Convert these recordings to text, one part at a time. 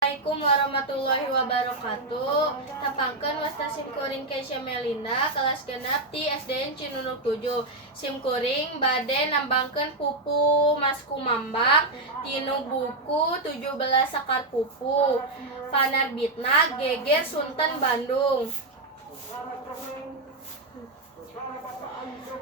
Assalamualaikum warahmatullahi wabarakatuh. Tapangkeun wastasin kuring Keisha Melinda kelas genep ti SDN Cinunuk 7. Sim kuring bade nambangkeun pupu Mas Kumambang tinu buku 17 Sakar Pupu. Panerbitna Geger Sunten Bandung.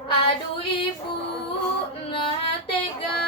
Aduh ibu nah tega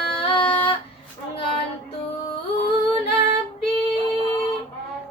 ngantun abdi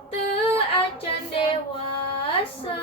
teu acan dewasa,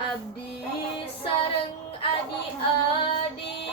abdi sareng adi-adi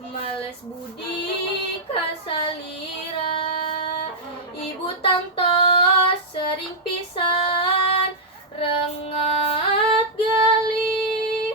males budi kasalira. Ibu tangtos sering pisan rengat gali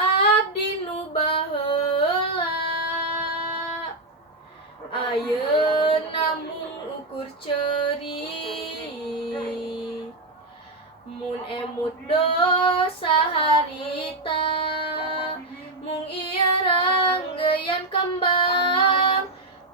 abdi nu baheula, ayeuna mung ukur ceuri mun emut dosa harita mung ieu ranggeyan kembang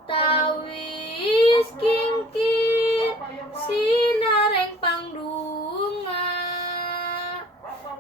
tawis kingkit sinareng pangdunga.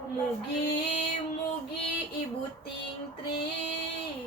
Mugi-mugi ibu tingtrim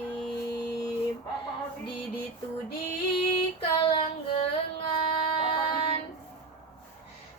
di ditu di kalanggengan.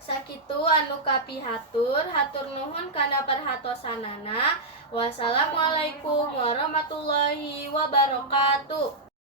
Sakitu anu kapihatur, hatur nuhun kana perhatosanana. Wassalamualaikum warahmatullahi wabarakatuh.